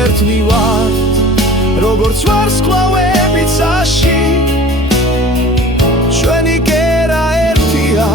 ერთნი ვართ, როგორც ვარსკვლავები ცაში. ჩვენი კერა ერთია,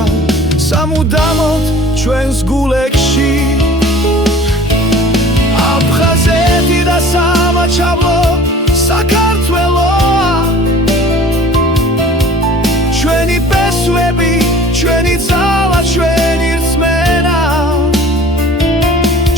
სამუდამოდ ჩვენს გულებში. აფხაზეთი და სამაჩაბლო საქართველოა, ჩვენი ფესვები, ჩვენი ძალა, ჩვენი რწმენა.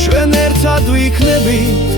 ჩვენ ერთად ვიქნებით,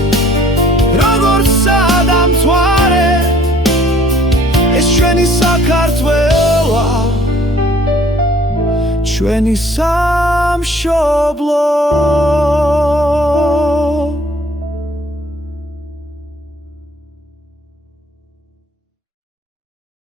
როგორც სადამთვარე, ეს ჩვენი საქართველოა, ჩვენი სამშობლო.